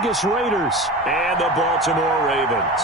Vegas Raiders and the Baltimore Ravens.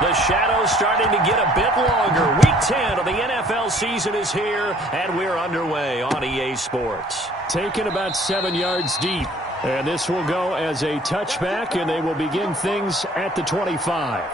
The shadow's starting to get a bit longer. Week 10 of the NFL season is here, and we're underway on EA Sports. Taken about 7 yards deep. And this will go as a touchback, and they will begin things at the 25.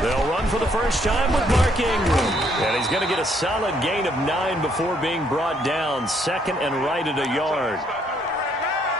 They'll run for the first time with Mark Ingram. And he's going to get a solid gain of 9 before being brought down. Second and right at a yard.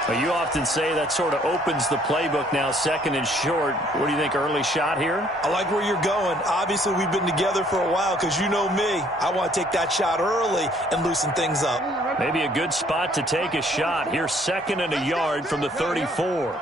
But you often say that sort of opens the playbook now, second and short. What do you think, early shot here? I like where you're going. Obviously, we've been together for a while because you know me. I want to take that shot early and loosen things up. Maybe a good spot to take a shot. Here's second and a yard from the 34.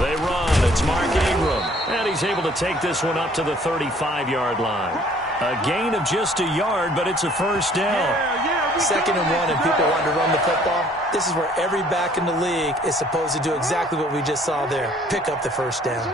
They run. It's Mark Ingram. And he's able to take this one up to the 35-yard line. A gain of just a yard, but it's a first down. Second and 1 and people want to run the football. This is where every back in the league is supposed to do exactly what we just saw there. Pick up the first down.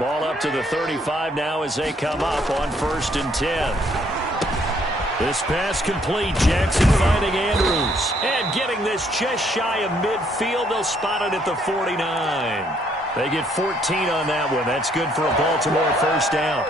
Ball up to the 35 now as they come up on 1st and 10. This pass complete. Jackson finding Andrews. And getting this just shy of midfield. They'll spot it at the 49. They get 14 on that one. That's good for a Baltimore first down.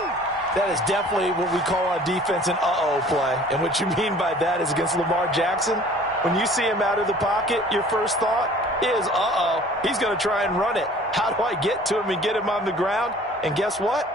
That is definitely what we call on defense an uh-oh play. And what you mean by that is against Lamar Jackson, when you see him out of the pocket, your first thought is, uh-oh, he's going to try and run it. How do I get to him and get him on the ground? And guess what?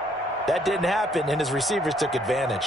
That didn't happen, and his receivers took advantage.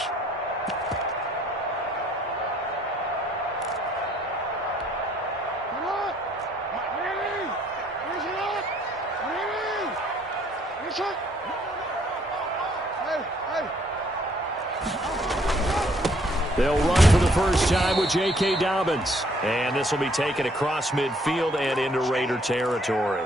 They'll run for the first time with J.K. Dobbins. And this will be taken across midfield and into Raider territory.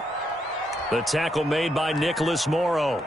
The tackle made by Nicholas Morrow.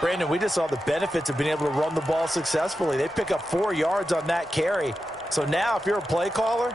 Brandon, we just saw the benefits of being able to run the ball successfully. They pick up 4 yards on that carry. So now if you're a play caller,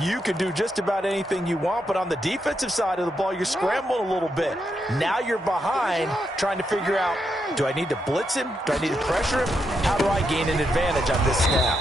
you can do just about anything you want. But on the defensive side of the ball, you're scrambling a little bit. Now you're behind trying to figure out, do I need to blitz him? Do I need to pressure him? How do I gain an advantage on this snap?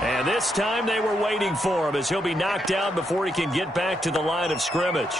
And this time they were waiting for him as he'll be knocked down before he can get back to the line of scrimmage.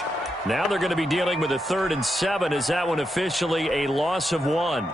Now they're going to be dealing with a 3rd and 7 as that one officially a loss of 1.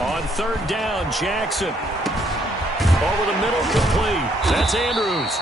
On 3rd down, Jackson. Over the middle, complete. That's Andrews.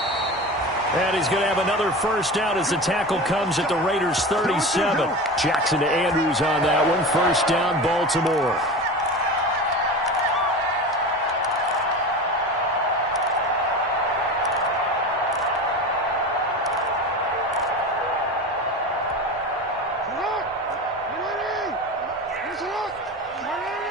And he's going to have another first down as the tackle comes at the Raiders' 37. Jackson to Andrews on that one. First down, Baltimore.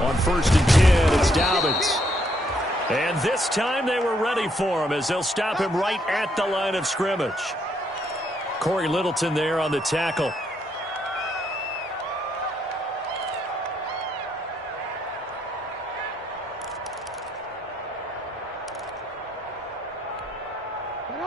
On 1st and 10, it's Dobbins. And this time they were ready for him as they'll stop him right at the line of scrimmage. Corey Littleton there on the tackle.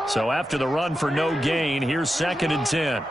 So after the run for no gain, here's 2nd and 10.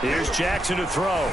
Here's Jackson to throw.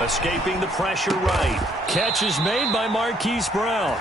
Escaping the pressure right. Catch is made by Marquise Brown.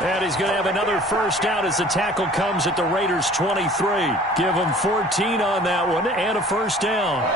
And he's going to have another first down as the tackle comes at the Raiders' 23. Give him 14 on that one and a first down.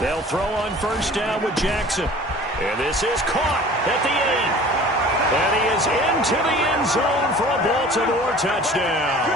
They'll throw on first down with Jackson. And this is caught at the 8. And he is into the end zone for a Baltimore touchdown.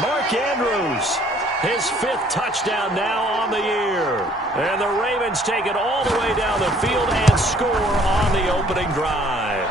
Mark Andrews, his 5th touchdown now on the year. And the Ravens take it all the way down the field and score on the opening drive.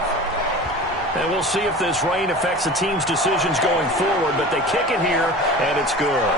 And we'll see if this rain affects the team's decisions going forward, but they kick it here, and it's good.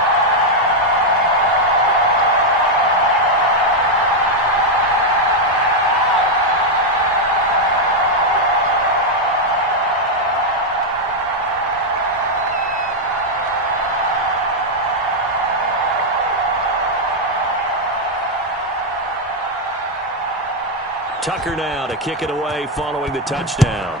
Tucker now to kick it away following the touchdown.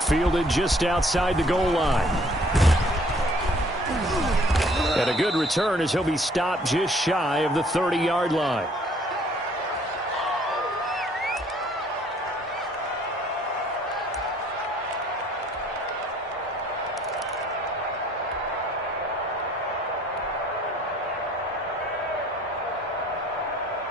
Fielded just outside the goal line. And a good return as he'll be stopped just shy of the 30-yard line.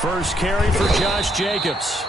First carry for Josh Jacobs.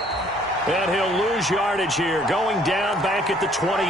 And he'll lose yardage here, going down back at the 28.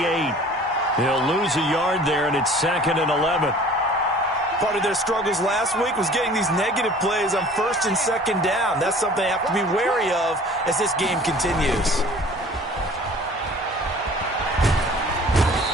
He'll lose a yard there, and it's 2nd and 11. Part of their struggles last week was getting these negative plays on 1st and 2nd down. That's something they have to be wary of as this game continues.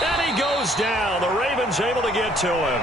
And he goes down. The Ravens able to get to him.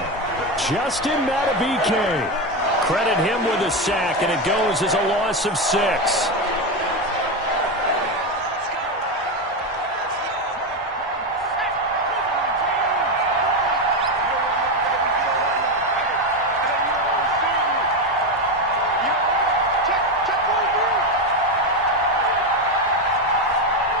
Justin Matabike. Credit him with a sack, and it goes as a loss of 6.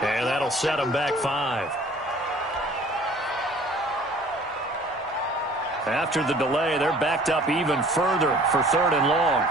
And that'll set him back 5. After the delay, they're backed up even further for 3rd and long.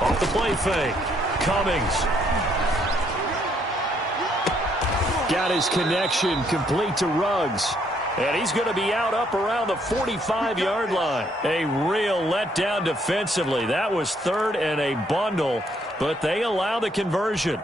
Off the play fake. Cummings. Got his connection complete to Ruggs. And he's going to be out up around the 45-yard line. A real letdown defensively. That was 3rd and a bundle, but they allow the conversion.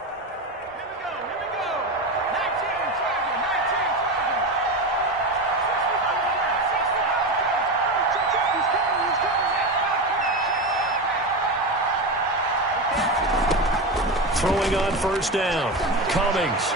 Throwing on first down. Cummings.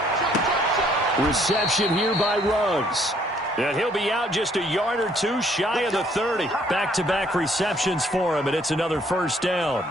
Reception here by Ruggs. And he'll be out just a yard or 2 shy of the 30. Back-to-back receptions for him, and it's another first down.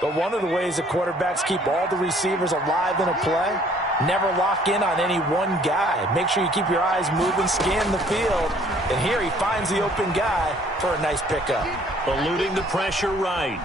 But one of the ways the quarterbacks keep all the receivers alive in a play, never lock in on any one guy. Make sure you keep your eyes moving, scan the field. And here he finds the open guy for a nice pickup. Eluding the pressure right.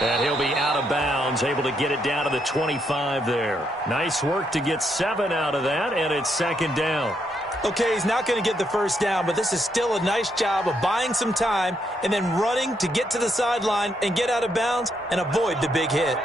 And he'll be out of bounds, able to get it down to the 25 there. Nice work to get 7 out of that, and it's 2nd down. Okay, he's not going to get the first down, but this is still a nice job of buying some time and then running to get to the sideline and get out of bounds and avoid the big hit.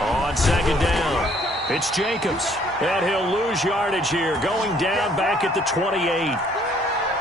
On 2nd down. It's Jacobs, and he'll lose yardage here, going down back at the 28.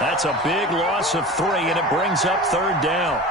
That's a big loss of 3, and it brings up 3rd down.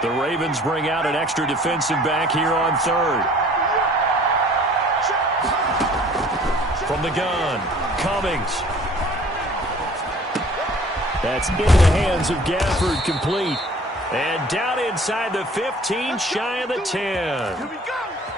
The Ravens bring out an extra defensive back here on 3rd. From the gun, Cummings. That's in the hands of Gafford, complete. And down inside the 15, shy of the 10.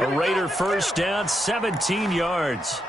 A Raider first down, 17 yards.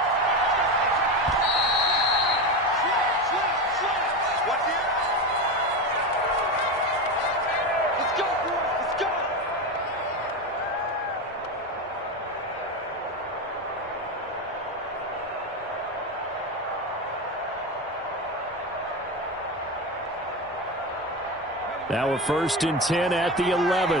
Now a 1st and 10 at the 11.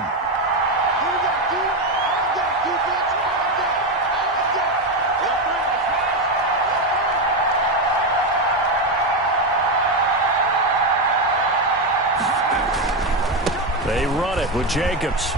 They run it with Jacobs.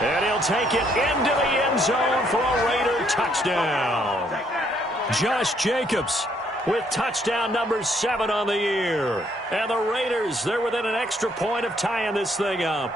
And he'll take it into the end zone for a Raider touchdown. Josh Jacobs with touchdown number 7 on the year. And the Raiders, they're within an extra point of tying this thing up.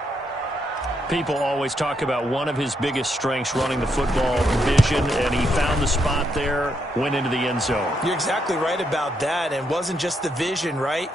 People always talk about one of his biggest strengths, running the football, vision, and he found the spot there, went into the end zone. You're exactly right about that, and it wasn't just the vision, right?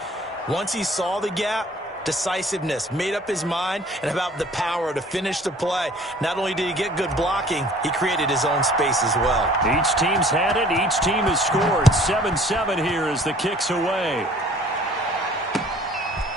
Once he saw the gap, decisiveness, made up his mind, and about the power to finish the play. Not only did he get good blocking, he created his own space as well. Each team's had it. Each team has scored. 7-7 here as the kick's away.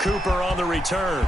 Cooper on the return.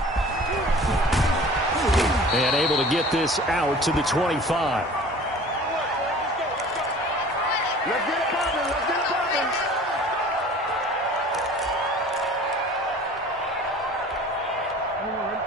And able to get this out to the 25. Let's get it poppin'. Let's get it poppin'.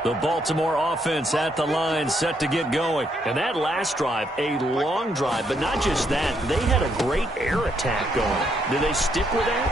The Baltimore offense at the line, set to get going. And that last drive, a long drive, but not just that. They had a great air attack going. Do they stick with that?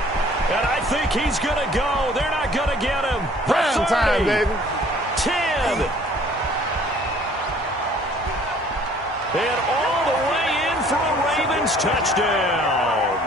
And I think he's going to go. They're not going to get him. Prime time, baby. 10. And all the way in for a Ravens touchdown.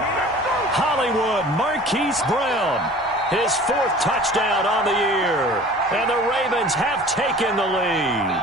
Hollywood Marquise Brown, his 4th touchdown on the year. And the Ravens have taken the lead.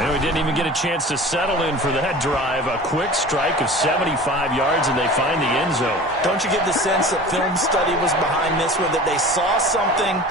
And we didn't even get a chance to settle in for that drive. A quick strike of 75 yards, and they find the end zone. Don't you get the sense that film study was behind this one, that they saw something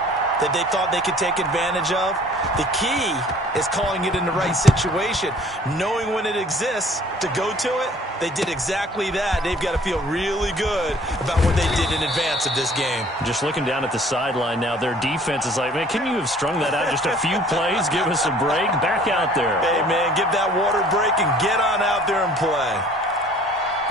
that they thought they could take advantage of? The key is calling it in the right situation, knowing when it exists to go to it. They did exactly that. They've got to feel really good about what they did in advance of this game. Just looking down at the sideline now, their defense is like, man, can you have strung that out just a few plays? Give us a break. Back out there. Hey, man, give that water break and get on out there and play.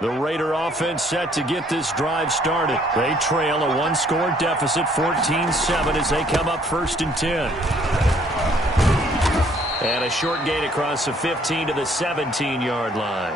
The Raider offense set to get this drive started. They trail a 1-score deficit, 14-7, as they come up 1st and 10. And a short gain across the 15 to the 17-yard line.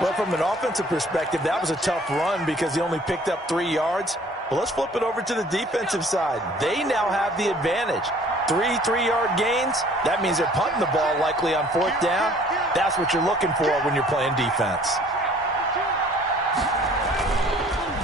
Well, from an offensive perspective, that was a tough run because he only picked up 3 yards. But let's flip it over to the defensive side. They now have the advantage. 3 3-yard gains, that means they're punting the ball likely on 4th down. That's what you're looking for when you're playing defense.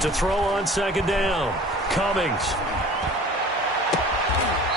To throw on 2nd down, Cummings.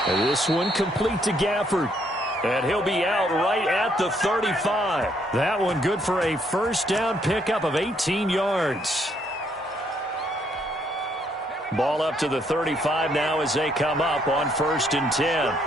And this one complete to Gafford. And he'll be out right at the 35. That one good for a 1st down pickup of 18 yards. Ball up to the 35 now as they come up on 1st and 10.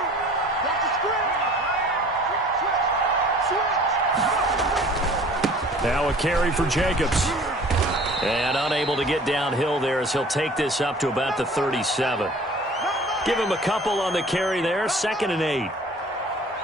Now a carry for Jacobs. And unable to get downhill there as he'll take this up to about the 37. Give him a couple on the carry there, 2nd and 8.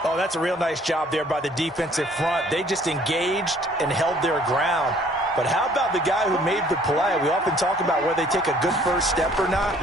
Oh, that's a real nice job there by the defensive front. They just engaged and held their ground. But how about the guy who made the play? We often talk about whether they take a good first step or not.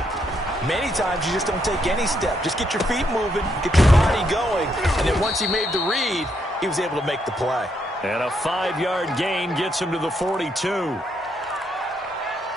Many times you just don't take any step. Just get your feet moving, get your body going, and then once he made the read, he was able to make the play. And a 5-yard gain gets him to the 42.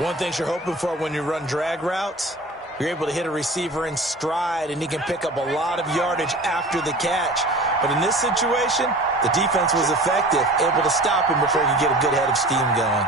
One thing you're hoping for when you run drag routes, you're able to hit a receiver in stride, and he can pick up a lot of yardage after the catch. But in this situation, The defense was effective, able to stop him before he could get a good head of steam going.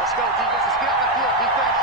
Let's go, defense. Let's get out the field, defense.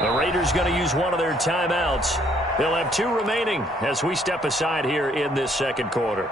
The Raiders going to use one of their timeouts. They'll have 2 remaining as we step aside here in this second quarter.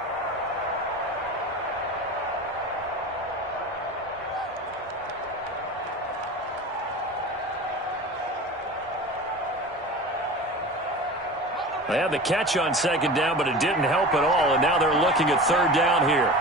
They had the catch on second down, but it didn't help at all, and now they're looking at third down here.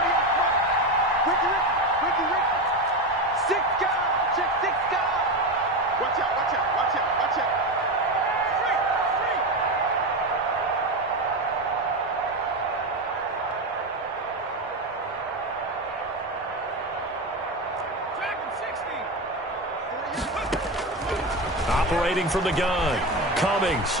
Operating from the gun, Cummings.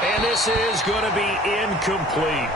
And this is going to be incomplete.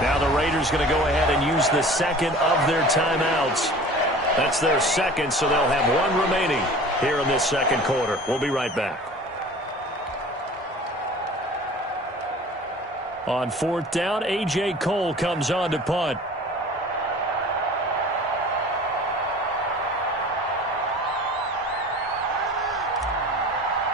Now the Raiders going to go ahead and use the second of their timeouts. That's their second, so they'll have 1 remaining here in this second quarter. We'll be right back. On 4th down, A.J. Cole comes on to punt.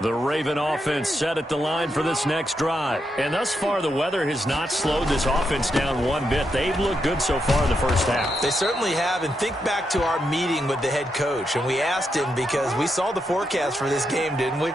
The Raven offense set at the line for this next drive. And thus far, the weather has not slowed this offense down one bit. They've looked good so far in the first half. They certainly have. And think back to our meeting with the head coach. And we asked him, because we saw the forecast for this game, didn't we?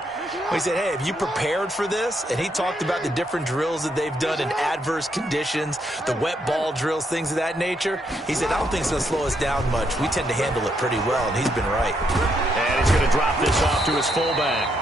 We said, hey, have you prepared for this? And he talked about the different drills that they've done in adverse conditions, the wet ball drills, things of that nature. He said, I don't think it's going to slow us down much. We tend to handle it pretty well, and he's been right. And he's going to drop this off to his fullback.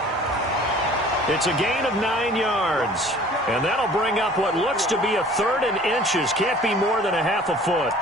It's a gain of 9 yards. And that'll bring up what looks to be a 3rd and inches. Can't be more than a half a foot.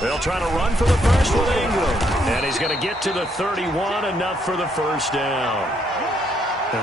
They'll try to run for the first with Ingram. And he's going to get to the 31, enough for the first down.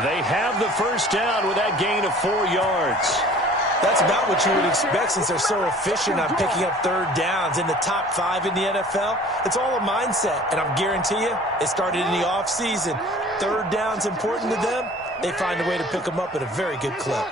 They have the first down with that gain of 4 yards. That's about what you would expect since they're so efficient on picking up 3rd downs in the top 5 in the NFL. It's all a mindset, and I guarantee you, it started in the offseason. 3rd down's important to them. They find a way to pick them up at a very good clip.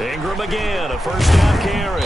Ingram again, a first down carry.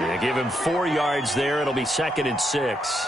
They give him 4 yards there. It'll be 2nd and 6.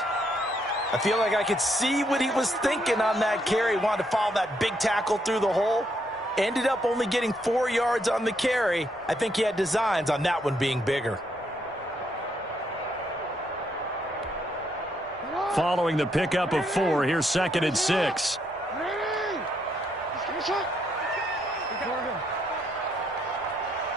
I feel like I could see what he was thinking on that carry. Wanted to follow that big tackle through the hole. Ended up only getting 4 yards on the carry. I think he had designs on that one being bigger. Following the pickup of 4, here's 2nd and 6.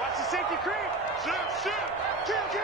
Watch the safety creep. Shoot. Kill.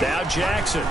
Now Jackson.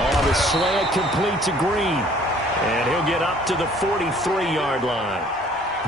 On the slant, complete to Green. And he'll get up to the 43-yard line.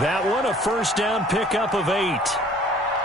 That one, a first down pickup of 8.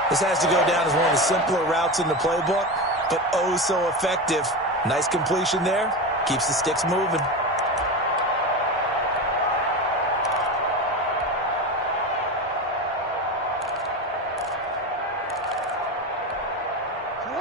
This has to go down as one of the simpler routes in the playbook, but oh so effective. Nice completion there. Keeps the sticks moving.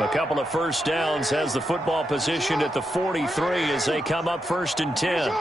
A couple of first downs has the football positioned at the 43 as they come up 1st and 10.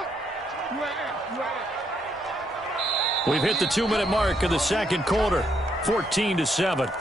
We've hit the 2-minute mark of the second quarter, 14-7.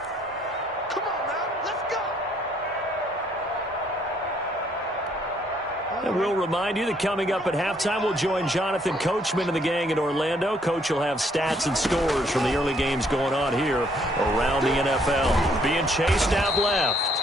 And we'll remind you that coming up at halftime, we'll join Jonathan Coachman and the gang in Orlando. Coach will have stats and scores from the early games going on here around the NFL. Being chased out left.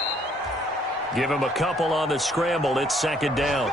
Give him a couple on the scramble. It's 2nd down.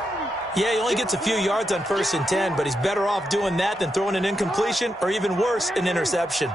Yeah, he only gets a few yards on 1st and 10, but he's better off doing that than throwing an incompletion or even worse, an interception.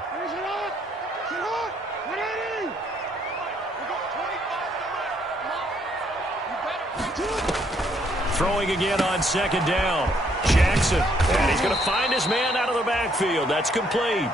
Throwing again on 2nd down. Jackson, and he's going to find his man out of the backfield. That's complete.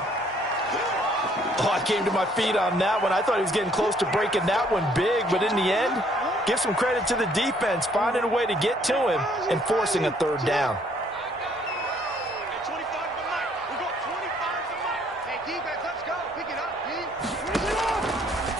Oh, I came to my feet on that one. I thought he was getting close to breaking that one big, but in the end, give some credit to the defense, finding a way to get to him and forcing a 3rd down.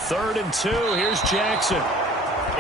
Third and 2. Here's Jackson.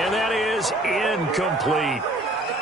And that is incomplete.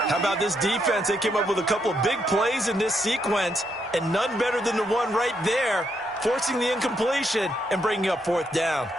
How about this defense? They came up with a couple of big plays in this sequence, and none better than the one right there, forcing the incompletion and bringing up 4th down.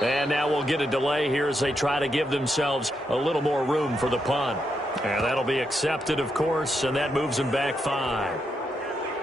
And now we'll get a delay here as they try to give themselves a little more room for the punt. And that'll be accepted, of course, and that moves them back 5.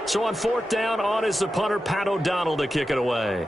So on 4th down, on is the punter, Pat O'Donnell, to kick it away.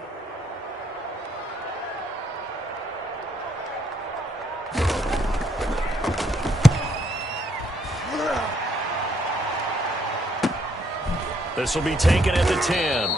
This will be taken at the 10.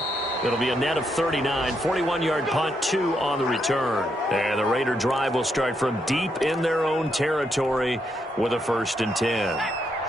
It'll be a net of 39, 41-yard punt, 2 on the return. And the Raider drive will start from deep in their own territory with a 1st and 10.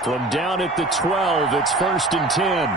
From down at the 12, it's 1st and 10.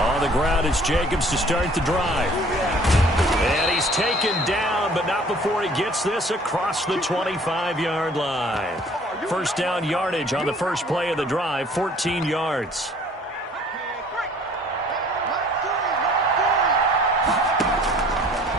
On the ground, it's Jacobs to start the drive. And he's taken down, but not before he gets this across the 25-yard line. 1st down yardage on the first play of the drive, 14 yards.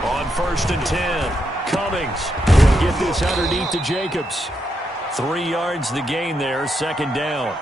On 1st and 10, Cummings will get this underneath to Jacobs. 3 yards the gain there, 2nd down.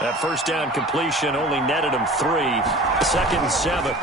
That 1st down completion only netted him 3. 2nd and 7.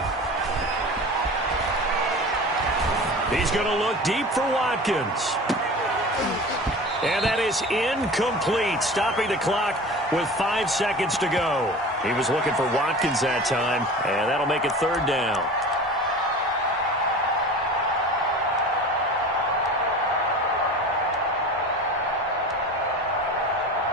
He's going to look deep for Watkins. And that is incomplete, stopping the clock with 5 seconds to go. He was looking for Watkins that time, and that'll make it 3rd down.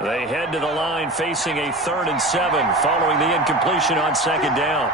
They head to the line facing a 3rd and 7 following the incompletion on 2nd down.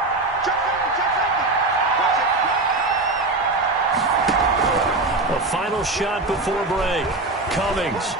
A final shot before break. Cummings.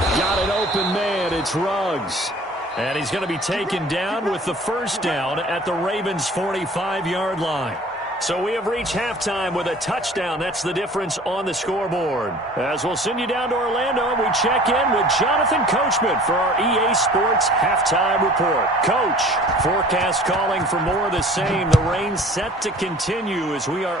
Got an open man. It's Ruggs. And he's going to be taken down with the 1st down at the Ravens' 45-yard line. So we have reached halftime with a touchdown. That's the difference on the scoreboard. As we'll send you down to Orlando, and we check in with Jonathan Coachman for our EA Sports Halftime Report. Coach, forecast calling for more of the same. The rain set to continue as we are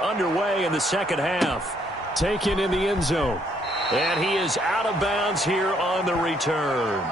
underway in the second half. Taken in the end zone. And he is out of bounds here on the return.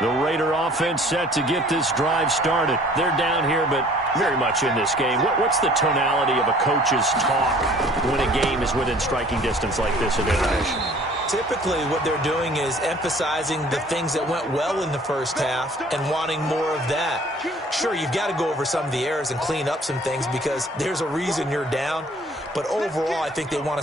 The Raider offense set to get this drive started. They're down here, but very much in this game. What's the tonality of a coach's talk when a game is within striking distance like this at International? Typically, what they're doing is emphasizing the things that went well in the first half and wanting more of that. Sure, you've got to go over some of the errors and clean up some things because there's a reason you're down. But overall, I think they want to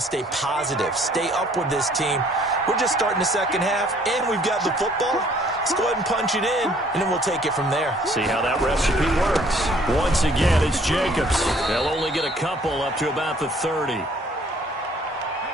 stay positive, stay up with this team. We're just starting the second half, and we've got the football. Let's go ahead and punch it in, and then we'll take it from there. See how that recipe works. Once again, it's Jacobs. They'll only get a couple up to about the 30.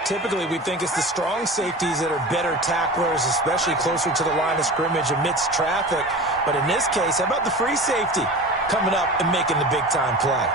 Typically, we think it's the strong safeties that are better tacklers, especially closer to the line of scrimmage amidst traffic. But in this case, how about the free safety coming up and making the big-time play?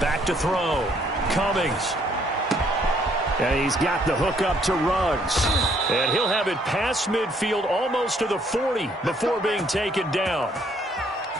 Back to throw. Cummings. And he's got the hook up to Ruggs. And he'll have it past midfield almost to the 40 before being taken down.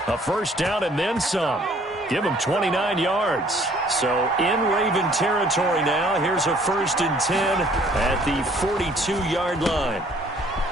A first down and then some. Give him 29 yards. So in Raven territory now. Here's a 1st and 10 at the 42-yard line.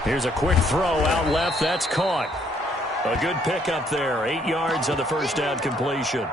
Here's a quick throw out left. That's caught. A good pickup there. 8 yards on the first down completion.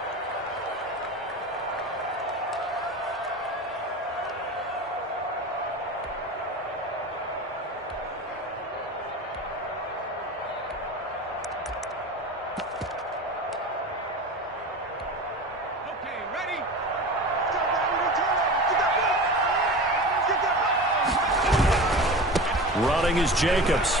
Running is Jacobs.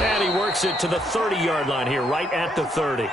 And he works it to the 30-yard line here, right at the 30.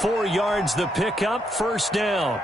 4 yards the pickup, first down.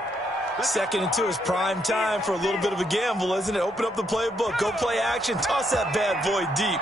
2nd and 2 is prime time for a little bit of a gamble, isn't it? Open up the playbook, go play action, toss that bad boy deep.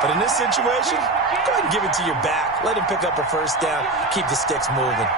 But in this situation, go ahead and give it to your back. Let him pick up a first down, keep the sticks moving.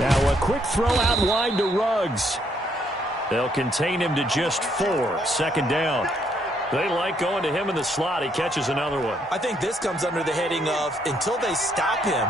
Now a quick throw out wide to Ruggs. They'll contain him to just 4. 2nd down. They like going to him in the slot. He catches another one. I think this comes under the heading of until they stop him,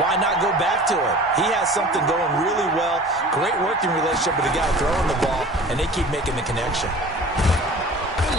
why not go back to it? He has something going really well. Great working relationship with the guy throwing the ball, and they keep making the connection.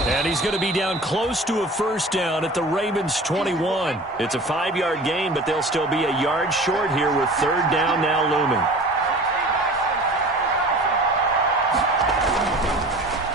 And he's going to be down close to a first down at the Ravens 21. It's a 5-yard gain, but they'll still be a yard short here with 3rd down now looming.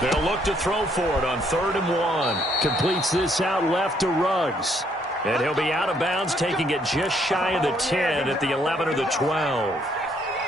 They'll look to throw for it on 3rd and 1. Completes this out left to Ruggs. And he'll be out of bounds, taking it just shy of the 10 at the 11 or the 12.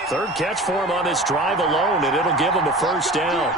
3rd catch for him on this drive alone, and it'll give him a first down.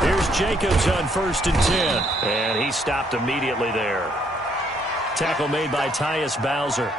Here's Jacobs on 1st and 10. And he stopped immediately there. Tackle made by Tyus Bowser.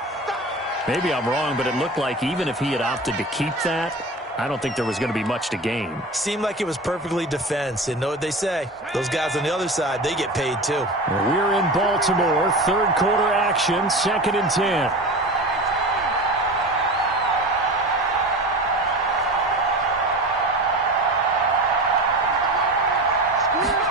Maybe I'm wrong, but it looked like even if he had opted to keep that, I don't think there was going to be much to gain. Seemed like it was perfectly defense. And know what they say? Those guys on the other side, they get paid too. We're in Baltimore. 3rd quarter action. 2nd and 10.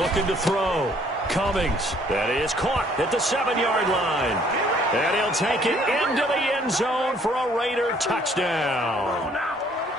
Looking to throw. Cummings. That is caught at the 7-yard line. And he'll take it into the end zone for a Raider touchdown.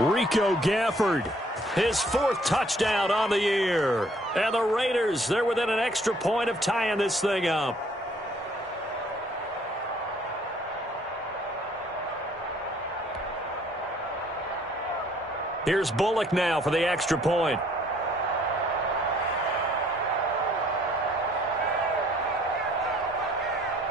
Rico Gafford, his 4th touchdown on the year. And the Raiders, they're within an extra point of tying this thing up. Here's Bullock now for the extra point.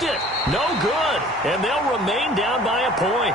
It. No good. And they'll remain down by a point.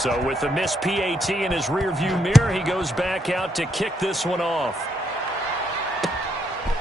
So with the missed PAT in his rearview mirror, he goes back out to kick this one off.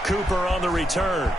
Cooper on the return.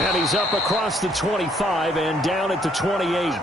And he's up across the 25 and down at the 28.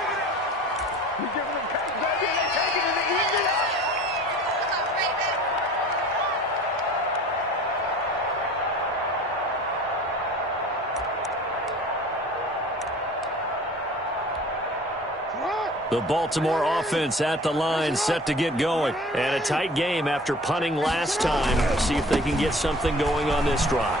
The Baltimore offense at the line, set to get going. And a tight game after punting last time. See if they can get something going on this drive.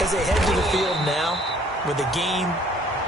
As they head to the field now, with the game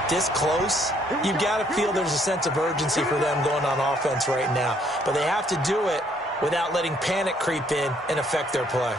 this close, you've got to feel there's a sense of urgency for them going on offense right now. But they have to do it without letting panic creep in and affect their play.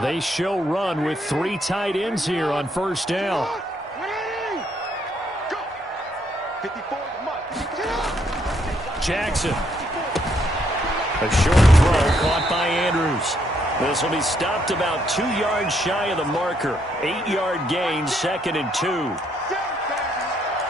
They show run with 3 tight ends here on first down. Jackson. A short throw caught by Andrews. This will be stopped about 2 yards shy of the marker. 8-yard gain, 2nd and 2.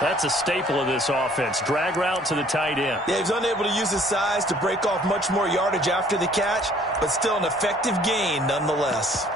That's a staple of this offense. Drag route to the tight end. Yeah, he's unable to use his size to break off much more yardage after the catch, but still an effective gain nonetheless.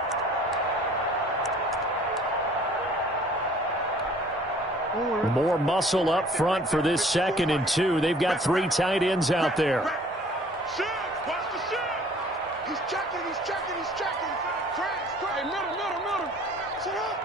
More muscle up front for this 2nd and 2. They've got 3 tight ends out there. He's checking. Hey, middle. Sit up.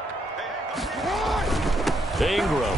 Ingram.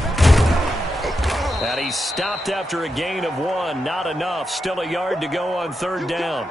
And he's stopped after a gain of 1. Not enough. Still a yard to go on 3rd down.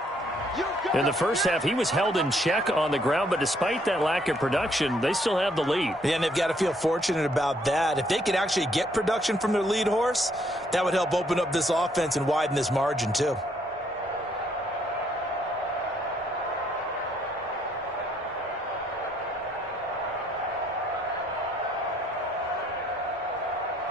In the first half, he was held in check on the ground, but despite that lack of production, they still have the lead. Yeah, and they've got to feel fortunate about that. If they could actually get production from their lead horse, that would help open up this offense and widen this margin too.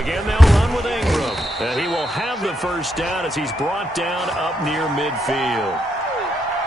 Again, they'll run with Ingram. And he will have the first down as he's brought down up near midfield.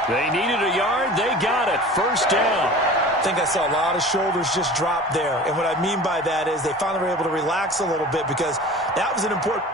They needed a yard. They got it. First down. I think I saw a lot of shoulders just drop there. And what I mean by that is they finally were able to relax a little bit because that was an important...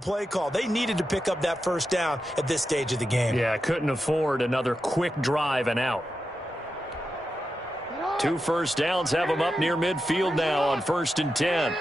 play call. They needed to pick up that first down at this stage of the game. Yeah, couldn't afford another quick drive and out. 2 first downs have them up near midfield now on 1st and 10.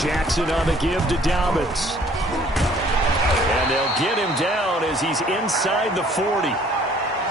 Jackson on the give to Dobbins. And they'll get him down as he's inside the 40.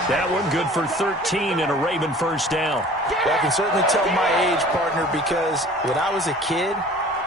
That one good for 13 and a Raven first down. Well, I can certainly tell my age, partner, because when I was a kid,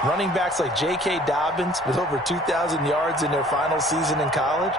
running backs like J.K. Dobbins with over 2,000 yards in their final season in college,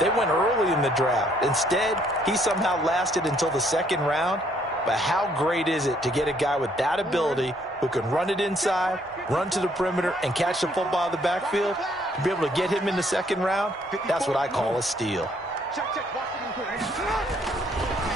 they went early in the draft. Instead, he somehow lasted until the 2nd round. But how great is it to get a guy with that ability who can run it inside, run to the perimeter, and catch the football out of the backfield? To be able to get him in the 2nd round, that's what I call a steal.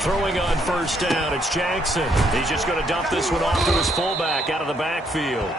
Throwing on first down, it's Jackson. He's just going to dump this one off to his fullback out of the backfield.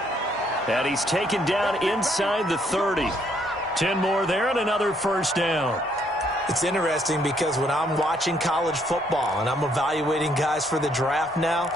And he's taken down inside the 30. 10 more there and another first down. It's interesting because when I'm watching college football and I'm evaluating guys for the draft now,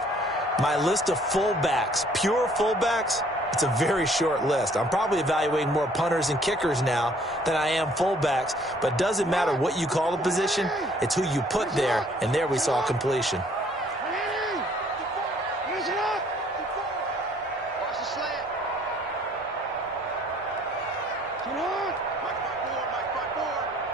my list of fullbacks, pure fullbacks, It's a very short list. I'm probably evaluating more punters and kickers now than I am fullbacks, but it doesn't matter what you call the position. It's who you put there, and there we saw completion.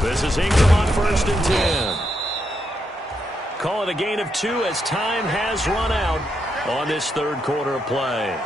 This is Ingram on 1st and 10. Call it a gain of 2 as time has run out on this third quarter of play.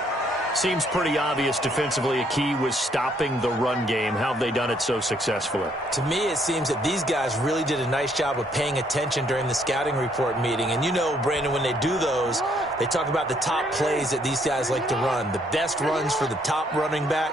Seems pretty obvious defensively a key was stopping the run game. How have they done it so successfully? To me, it seems that these guys really did a nice job of paying attention during the scouting report meeting. And you know, Brandon, when they do those, they talk about the top plays that these guys like to run. The best runs for the top running back.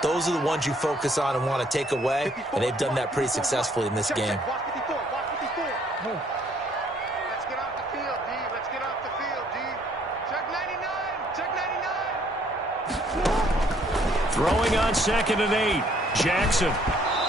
Those are the ones you focus on and want to take away, and they've done that pretty successfully in this game. Let's get off the field, D. Let's get off the field, D. Check 99. Check 99. Throwing on 2nd and 8. Jackson.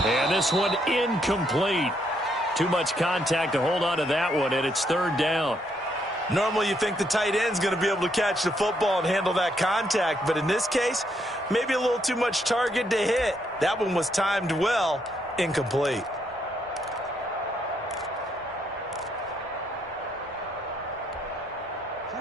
And this one incomplete. Too much contact to hold on to that one, and it's 3rd down. Normally you think the tight end's going to be able to catch the football and handle that contact, but in this case, maybe a little too much target to hit. That one was timed well, incomplete.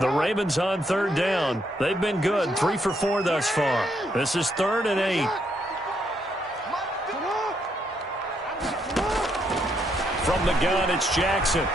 The Ravens on 3rd down. They've been good, 3 for 4 thus far. This is 3rd and 8. From the gun, it's Jackson.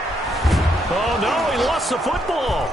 Oh, no, he lost the football.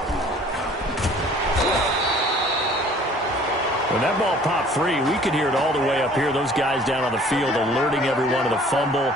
When that ball popped free, we could hear it all the way up here. Those guys down on the field alerting everyone of the fumble.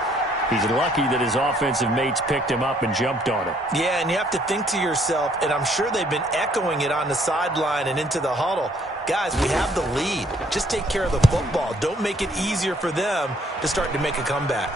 He's lucky that his offensive mates picked him up and jumped on it. Yeah, and you have to think to yourself, and I'm sure they've been echoing it on the sideline and into the huddle. Guys, we have the lead. Just take care of the football. Don't make it easier for them to start to make a comeback.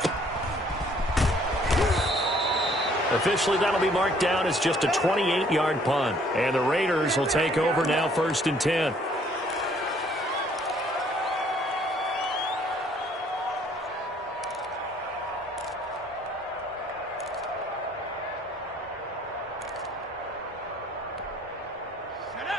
Officially, that'll be marked down as just a 28-yard punt. And the Raiders will take over now 1st and 10.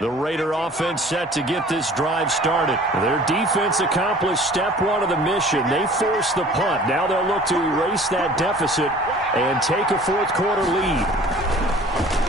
The Raider offense set to get this drive started. Their defense accomplished step 1 of the mission. They forced the punt. Now they'll look to erase that deficit and take a 4th quarter lead.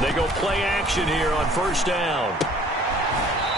They go play action here on 1st down.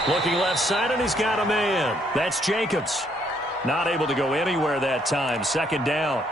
Looking left side, and he's got a man. That's Jacobs. Not able to go anywhere that time. 2nd down.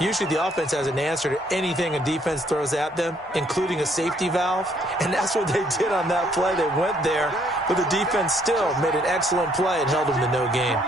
Usually the offense has an answer to anything a defense throws at them, including a safety valve. And that's what they did on that play. They went there, but the defense still made an excellent play and held them to no gain.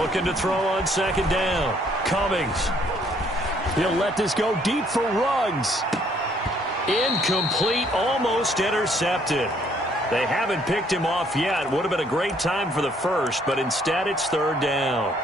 Looking to throw on 2nd down. Cummings. He'll let this go deep for Ruggs. Incomplete, almost intercepted. They haven't picked him off yet. Would have been a great time for the first, but instead it's 3rd down.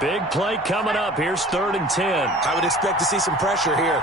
Big play coming up. Here's 3rd and 10. I would expect to see some pressure here.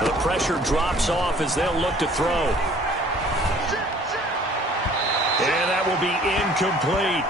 The pressure drops off as they'll look to throw. And that will be incomplete.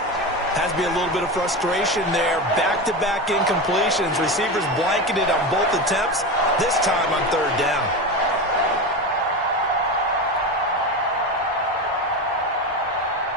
Has to be a little bit of frustration there. Back-to-back incompletions. Receivers blanketed on both attempts, this time on 3rd down.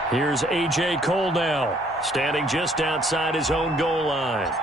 Here's A.J. Cole now, standing just outside his own goal line.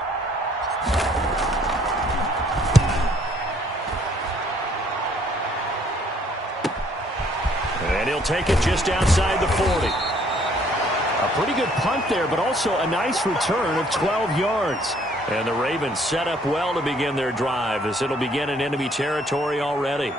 And he'll take it just outside the 40. A pretty good punt there, but also a nice return of 12 yards. And the Ravens set up well to begin their drive as it'll begin in enemy territory already.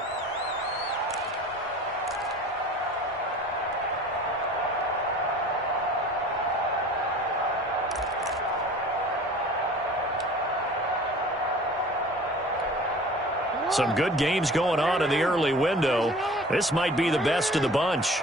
Some good games going on in the early window. This might be the best of the bunch.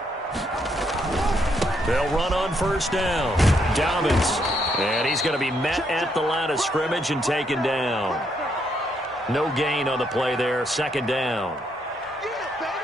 They'll run on first down. Dobbins. And he's going to be met at the line of scrimmage and taken down. No gain on the play there. Second down.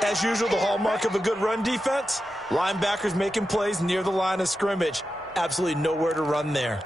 As usual, the hallmark of a good run defense, linebackers making plays near the line of scrimmage. Absolutely nowhere to run there.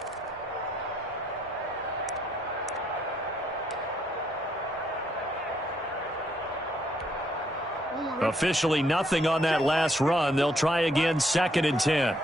Officially nothing on that last run. They'll try again, 2nd and 10.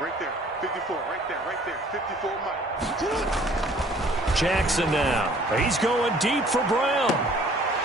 Right there, 54, right there, 54, Mike. Jackson now. He's going deep for Brown.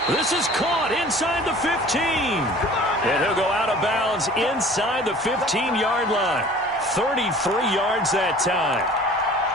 This is caught inside the 15. And he'll go out of bounds inside the 15-yard line. 33 yards that time.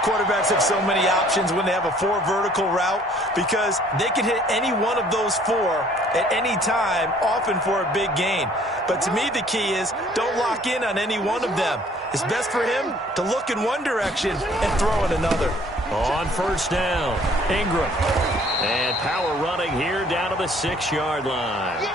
Quarterbacks have so many options when they have a 4 vertical route because they can hit any one of those 4 at any time, often for a big gain. But to me, the key is don't lock in on any one of them. It's best for him to look in one direction and throw in another. On first down, Ingram. And power running here down to the 6-yard line.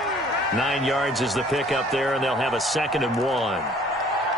9 yards is the pickup there, and they'll have a 2nd and 1.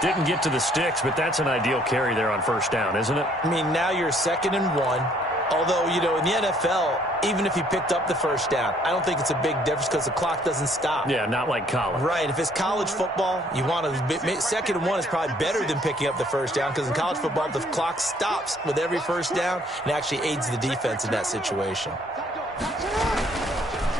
Didn't get to the sticks, but that's an ideal carry there on first down, isn't it? I mean, now you're 2nd and 1. Although, you know, in the NFL, even if he picked up the first down, I don't think it's a big difference because the clock doesn't stop. Yeah, not like college. Right. If it's college football, you want to 2nd and 1 is probably better than picking up the first down because in college football, the clock stops with every first down and actually aids the defense in that situation.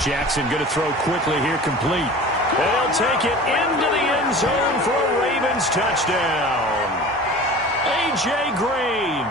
Jackson going to throw quickly here, complete. And he'll take it into the end zone for a Ravens touchdown. A.J. Green,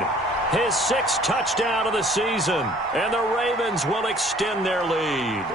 his 6th touchdown of the season, and the Ravens will extend their lead.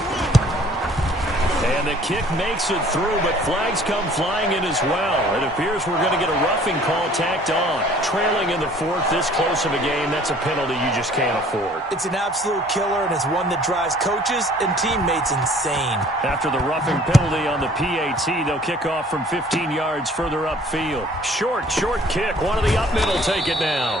And the kick makes it through, but flags come flying in as well. It appears we're going to get a roughing call tacked on. Trailing in the 4th, this close of a game, that's a penalty you just can't afford. It's an absolute killer, and it's one that drives coaches and teammates insane. After the roughing penalty on the PAT, they'll kick off from 15 yards further upfield. Short kick. One of the up middle take it now.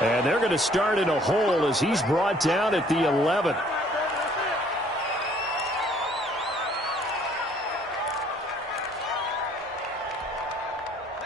And they're going to start in a hole as he's brought down at the 11.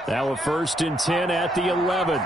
Now a 1st and 10 at the 11.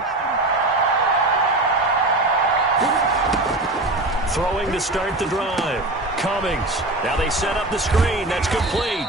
Throwing to start the drive. Cummings. Now they set up the screen. That's complete.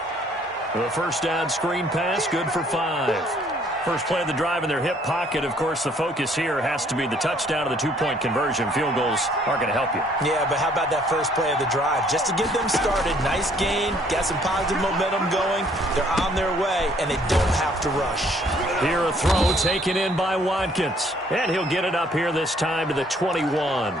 The first down screen pass, good for 5. First play of the drive in their hip pocket. Of course, the focus here has to be the touchdown of the 2-point conversion. Field goals aren't going to help you. Yeah, but how about that first play of the drive? Just to get them started, nice gain, got some positive momentum going. They're on their way, and they don't have to rush. Here a throw taken in by Watkins. And he'll get it up here this time to the 21.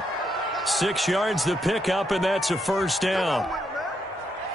6 yards the pickup, and that's a first down.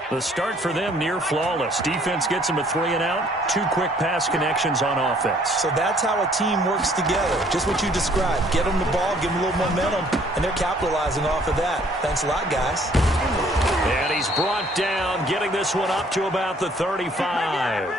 The start for them near flawless. Defense gets them a 3 and out. 2 quick pass connections on offense. So that's how a team works together. Just what you described. Get them the ball, give them a little momentum, and they're capitalizing off of that. Thanks a lot, guys. And he's brought down, getting this one up to about the 35.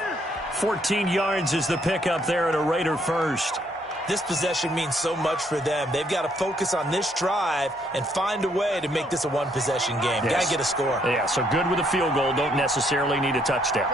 14 yards is the pickup there at a Raider first. This possession means so much for them. They've got to focus on this drive and find a way to make this a one-possession game. Yes. Got to get a score. Yeah, so good with a field goal. Don't necessarily need a touchdown.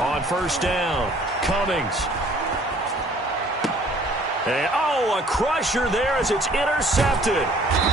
On first down, Cummings. And, a crusher there as it's intercepted.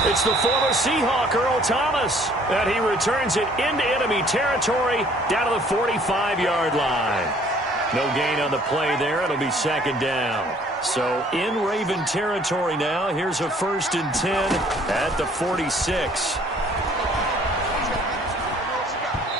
It's the former Seahawk, Earl Thomas. And he returns it into enemy territory down to the 45-yard line. No gain on the play there. It'll be 2nd down. So in Raven territory now. Here's a 1st and 10 at the 46.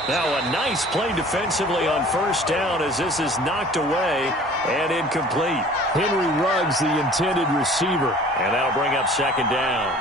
Now a nice play defensively on first down as this is knocked away and incomplete. Henry Ruggs, the intended receiver. And that'll bring up 2nd down.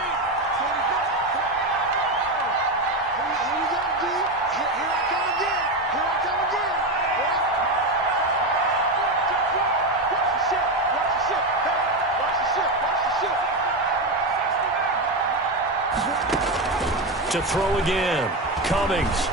To throw again. Cummings.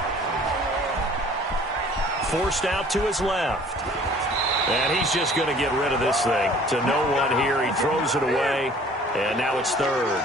forced out to his left. And he's just going to get rid of this thing. To no one here. He throws it away. And now it's third.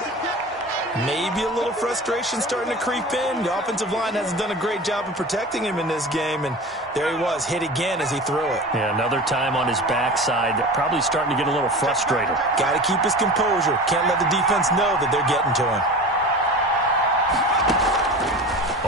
Maybe a little frustration starting to creep in. The offensive line hasn't done a great job of protecting him in this game, and there he was, hit again as he threw it. Yeah, another time on his backside, probably starting to get a little frustrated. Got to keep his composure. Can't let the defense know that they're getting to him.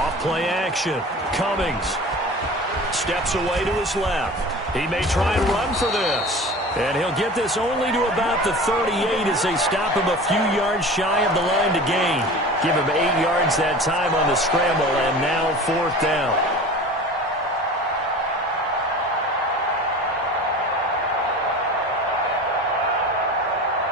Off play action. Cummings steps away to his left. He may try and run for this. And he'll get this only to about the 38 as they stop him a few yards shy of the line to gain. Give him 8 yards that time on the scramble, and now fourth down.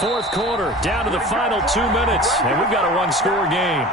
Fourth quarter, down to the final 2 minutes, and we've got a one-score game.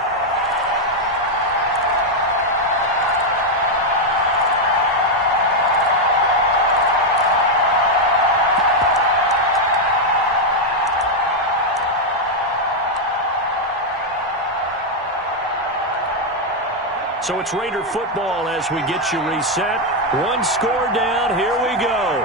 So it's Raider football as we get you reset. One score down. Here we go.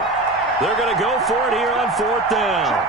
They're going to go for it here on fourth down.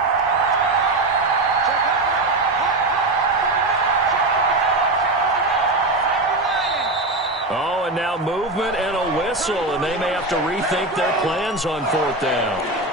Oh, and now movement and a whistle, and they may have to rethink their plans on fourth down.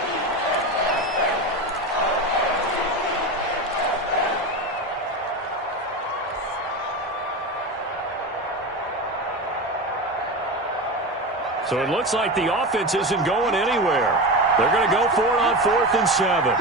So it looks like the offense isn't going anywhere. They're going to go for it on 4th and 7.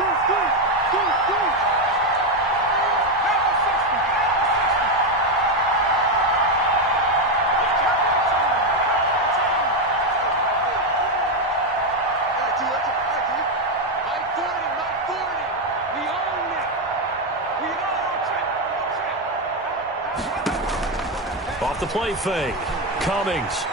Off the play fake. Cummings.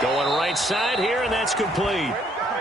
Going right side here, and that's complete.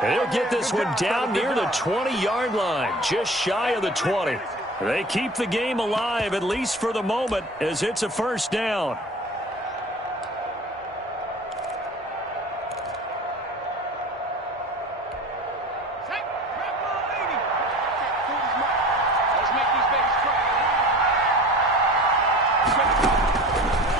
And he'll get this one down near the 20-yard line, just shy of the 20. They keep the game alive, at least for the moment, as it's a first down.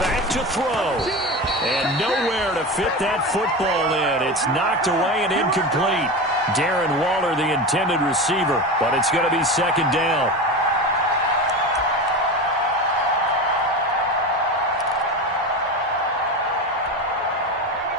Back to throw. And nowhere to fit that football in. It's knocked away and incomplete. Darren Waller, the intended receiver, but it's going to be second down.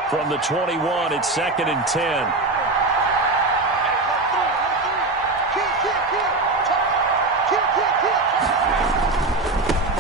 From the 21, it's 2nd and 10.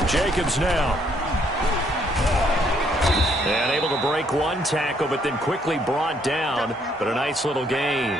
Jacobs now. And able to break one tackle, but then quickly brought down. But a nice little gain.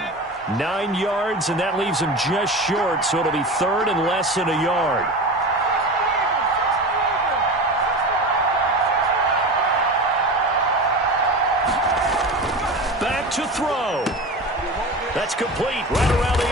9 yards, and that leaves him just short, so it'll be 3rd and less than a yard. Back to throw. That's complete right around the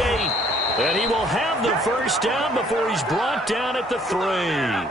8. And he will have the first down before he's brought down at the 3.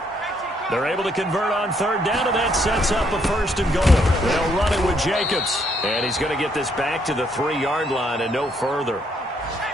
They're able to convert on 3rd down, and that sets up a 1st and goal. They'll run it with Jacobs. And he's going to get this back to the 3-yard line and no further.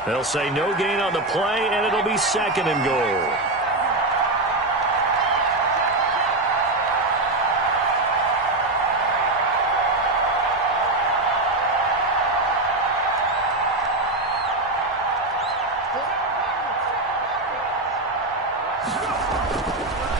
They'll say no gain on the play, and it'll be 2nd and goal.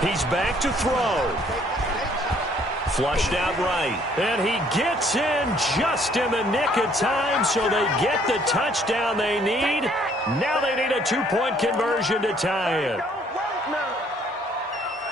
He's back to throw. Flushed out right. And he gets in just in the nick of time, so they get the touchdown they need. Now they need a 2-point conversion to tie it.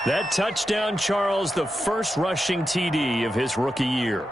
That touchdown, Charles, the first rushing TD of his rookie year.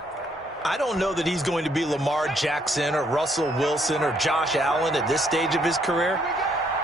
I don't know that he's going to be Lamar Jackson or Russell Wilson or Josh Allen at this stage of his career,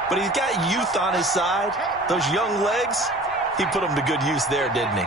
but he's got youth on his side. Those young legs, he put them to good use there, didn't he?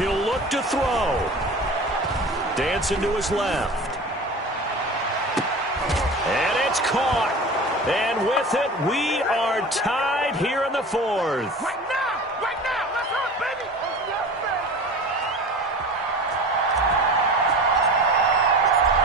He'll look to throw. Dancing to his left. And it's caught. And with it, we are tied here in the fourth. Right now, let's run, baby.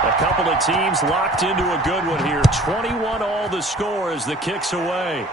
A couple of teams locked into a good one here. 21 all the score as the kick's away.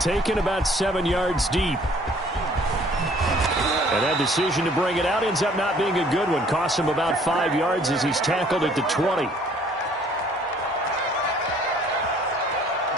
Taken about 7 yards deep. And that decision to bring it out ends up not being a good one. Costs him about 5 yards as he's tackled at the 20.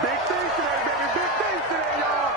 Big things today, baby. Big things today, y'all.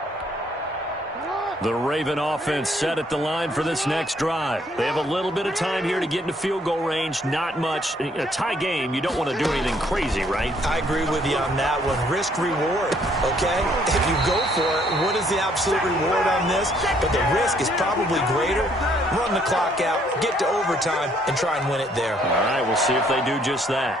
The Raven offense set at the line for this next drive. They have a little bit of time here to get into field goal range. Not much. In a tie game, you don't want to do anything crazy, right? I agree with you on that one. Risk reward, okay? If you go for it, what is the absolute reward on this? But the risk is probably greater. Run the clock out, get to overtime, and try and win it there. All right, we'll see if they do just that.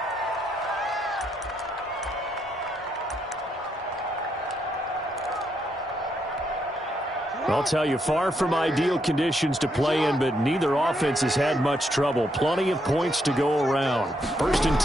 I'll tell you, far from ideal conditions to play in, but neither offense has had much trouble. Plenty of points to go around. 1st and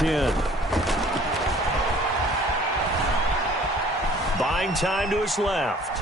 10. Buying time to his left.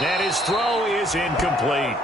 And his throw is incomplete.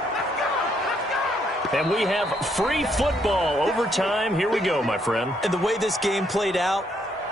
And we have free football. Overtime. Here we go, my friend. And the way this game played out,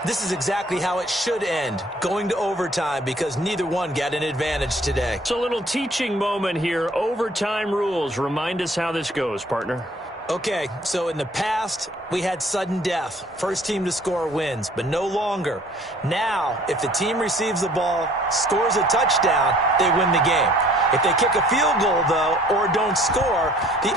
this is exactly how it should end, going to overtime, because neither one got an advantage today. It's a little teaching moment here. Overtime rules. Remind us how this goes, partner. Okay, so in the past, we had sudden death. First team to score wins, but no longer. Now, if the team receives the ball, scores a touchdown, they win the game. If they kick a field goal, though, or don't score, the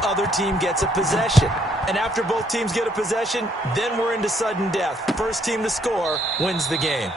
other team gets a possession. And after both teams get a possession, then we're into sudden death. First team to score wins the game.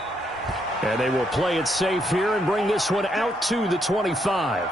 And they will play it safe here and bring this one out to the 25.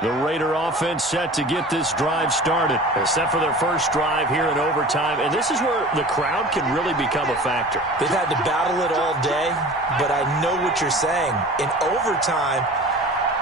The Raider offense set to get this drive started. They're set for their first drive here in overtime. And this is where the crowd can really become a factor. They've had to battle it all day, but I know what you're saying. In overtime,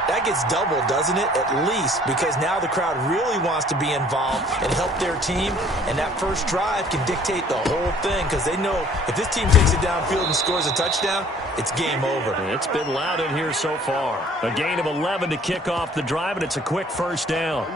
that gets doubled, doesn't it? At least, because now the crowd really wants to be involved and help their team. And that first drive can dictate the whole thing, because they know if this team takes it downfield and scores a touchdown, it's game over. It's been loud in here so far. A gain of 11 to kick off the drive, and it's a quick first down.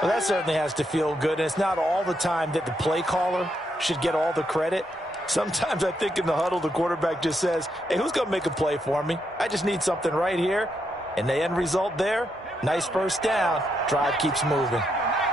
Well, that certainly has to feel good. And it's not all the time that the play caller should get all the credit. Sometimes I think in the huddle, the quarterback just says, hey, who's going to make a play for me? I just need something right here. And the end result there, nice first down. Drive keeps moving.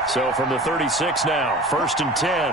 So from the 36 now, 1st and 10.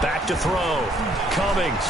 Back to throw. Cummings.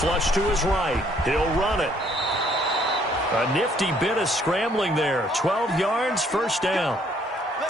Flush to his right. He'll run it. A nifty bit of scrambling there. 12 yards, first down.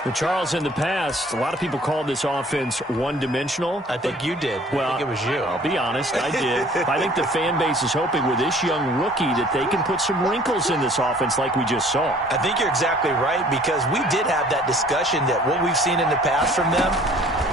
Well, Charles, in the past, a lot of people called this offense one-dimensional. I think you did. Well, I think it was you. I'll be honest, I did. I think the fan base is hoping with this young rookie that they can put some wrinkles in this offense like we just saw. I think you're exactly right, because we did have that discussion that what we've seen in the past from them,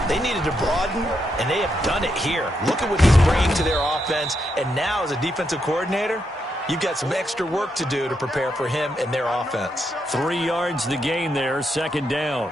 they needed to broaden, and they have done it here. Look at what he's bringing to their offense, and now as a defensive coordinator, you've got some extra work to do to prepare for him and their offense. 3 yards the gain there, second down.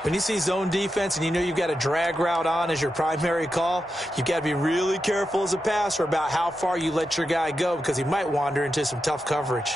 When you see zone defense and you know you've got a drag route on as your primary call, you've got to be really careful as a passer about how far you let your guy go, because he might wander into some tough coverage.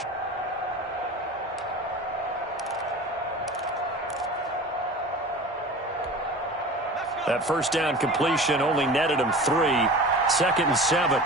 That first down completion only netted him 3. 2nd and 7.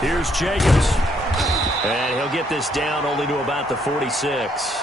Here's Jacobs. And he'll get this down only to about the 46.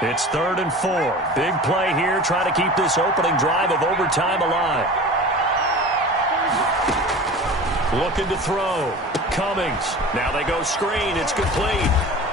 It's 3rd and 4. Big play here, trying to keep this opening drive of overtime alive. Looking to throw. Cummings. Now they go screen. It's complete.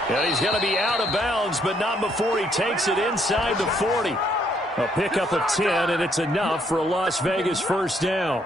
And he's going to be out of bounds, but not before he takes it inside the 40. A pickup of 10, and it's enough for a Las Vegas first down.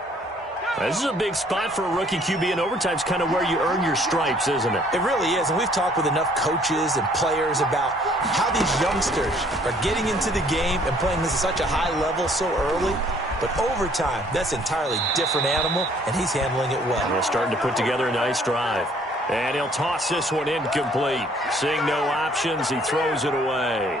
This is a big spot for a rookie QB, and overtime is kind of where you earn your stripes, isn't it? It really is, and we've talked with enough coaches and players about how these youngsters are getting into the game and playing this at such a high level so early. But overtime, that's an entirely different animal, and he's handling it well. And he's starting to put together a nice drive. And he'll toss this one incomplete. Seeing no options, he throws it away.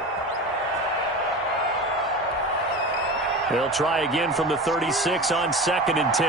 They'll try again from the 36 on 2nd and 10.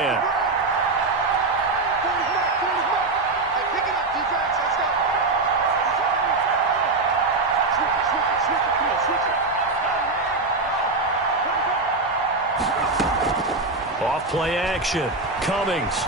Off play action. Cummings.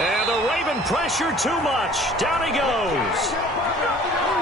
And the Raven pressure too much. Down he goes.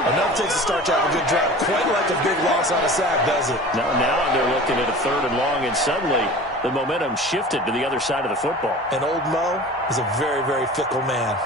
Enough takes to start to have a good drive. Quite like a big loss on a sack, does it? Now they're looking at a 3rd and long, and suddenly the momentum shifted to the other side of the football. And old Mo is a very, very fickle man.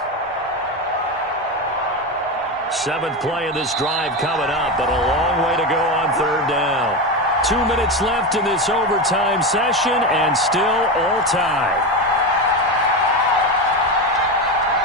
7th play of this drive coming up, but a long way to go on 3rd down. 2 minutes left in this overtime session, and still all tied.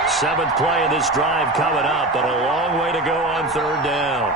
7th play of this drive coming up, but a long way to go on 3rd down.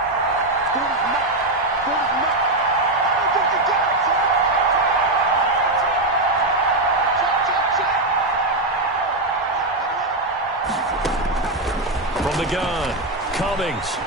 From the gun, Cummings.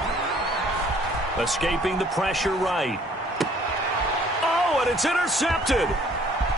Escaping the pressure right. Oh, and it's intercepted.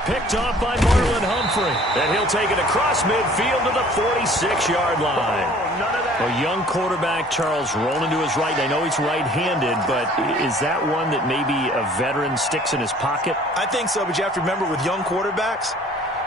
Picked off by Marlon Humphrey. And he'll take it across midfield to the 46-yard line. Oh, none of that. A young quarterback, Charles, rolling to his right. I know he's right-handed, but is that one that maybe a veteran sticks in his pocket? I think so, but you have to remember with young quarterbacks,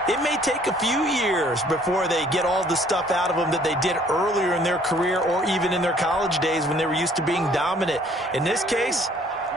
it may take a few years before they get all the stuff out of them that they did earlier in their career or even in their college days when they were used to being dominant. In this case,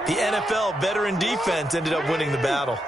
the NFL veteran defense ended up winning the battle.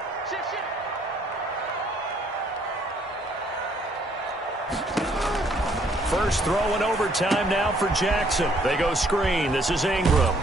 First throw in overtime now for Jackson. They go screen. This is Ingram.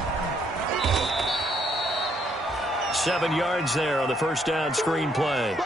7 yards there on the first down screen play.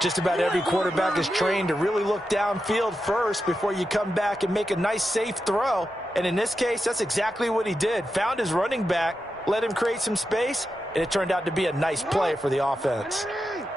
Just about every quarterback is trained to really look downfield first before you come back and make a nice, safe throw. And in this case, that's exactly what he did. Found his running back, let him create some space, and it turned out to be a nice play for the offense.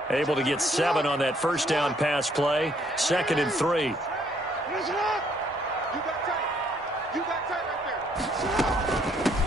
Able to get 7 on that first down pass play. 2nd and 3.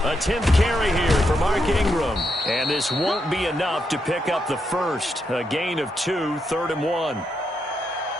A 10th carry here for Mark Ingram. And this won't be enough to pick up the first. A gain of 2, 3rd and 1.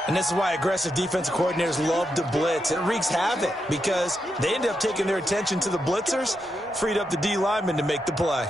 And this is why aggressive defensive coordinators love to blitz. It wreaks havoc because they end up taking their attention to the blitzers, freed up the D lineman to make the play.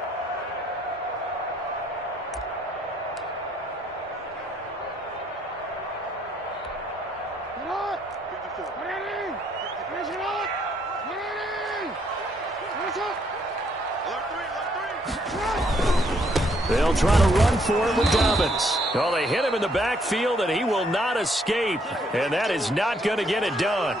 They'll try to run for it with Dobbins. Oh, they hit him in the backfield, and he will not escape. And that is not going to get it done.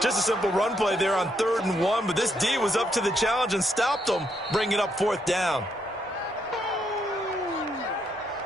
Just a simple run play there on 3rd and 1, but this D was up to the challenge and stopped them, bringing up 4th down.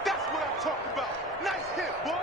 That's what I'm talking about. Nice hit, boy.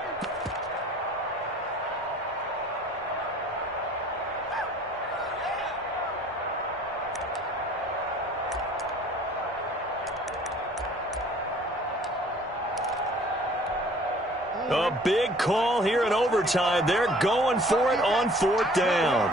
A big call here in overtime. They're going for it on 4th down.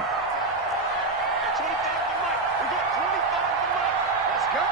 25 to Mike. We got 25 to Mike. Let's go.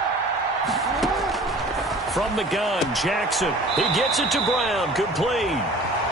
From the gun, Jackson. He gets it to Brown. Complete.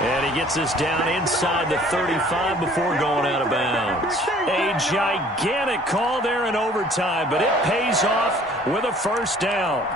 And he gets this down inside the 35 before going out of bounds. A gigantic call there in overtime, but it pays off with a first down.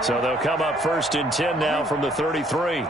So they'll come up 1st and 10 now from the 33.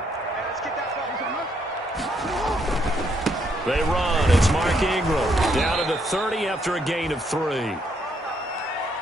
They run. It's Mark Ingram. Down to the 30 after a gain of 3.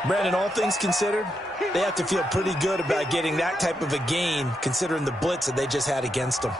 Brandon, all things considered, they have to feel pretty good about getting that type of a gain considering the blitz that they just had against them.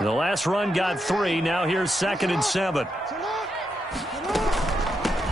The last run got 3. Now here's 2nd and 7.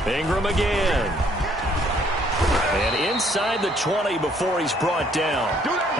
Ingram again. And inside the 20 before he's brought down.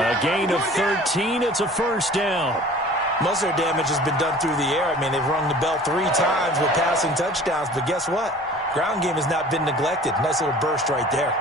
A gain of 13. It's a first down. Most of their damage has been done through the air. I mean, they've rung the bell 3 times with passing touchdowns. But guess what? Ground game has not been neglected. Nice little burst right there.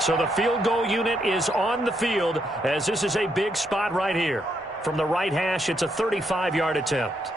So the field goal unit is on the field as this is a big spot right here. From the right hash, it's a 35-yard attempt.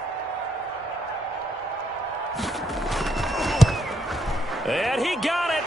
And he got it.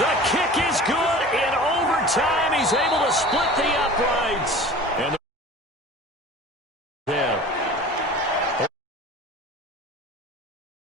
The kick is good. In overtime, he's able to split the uprights.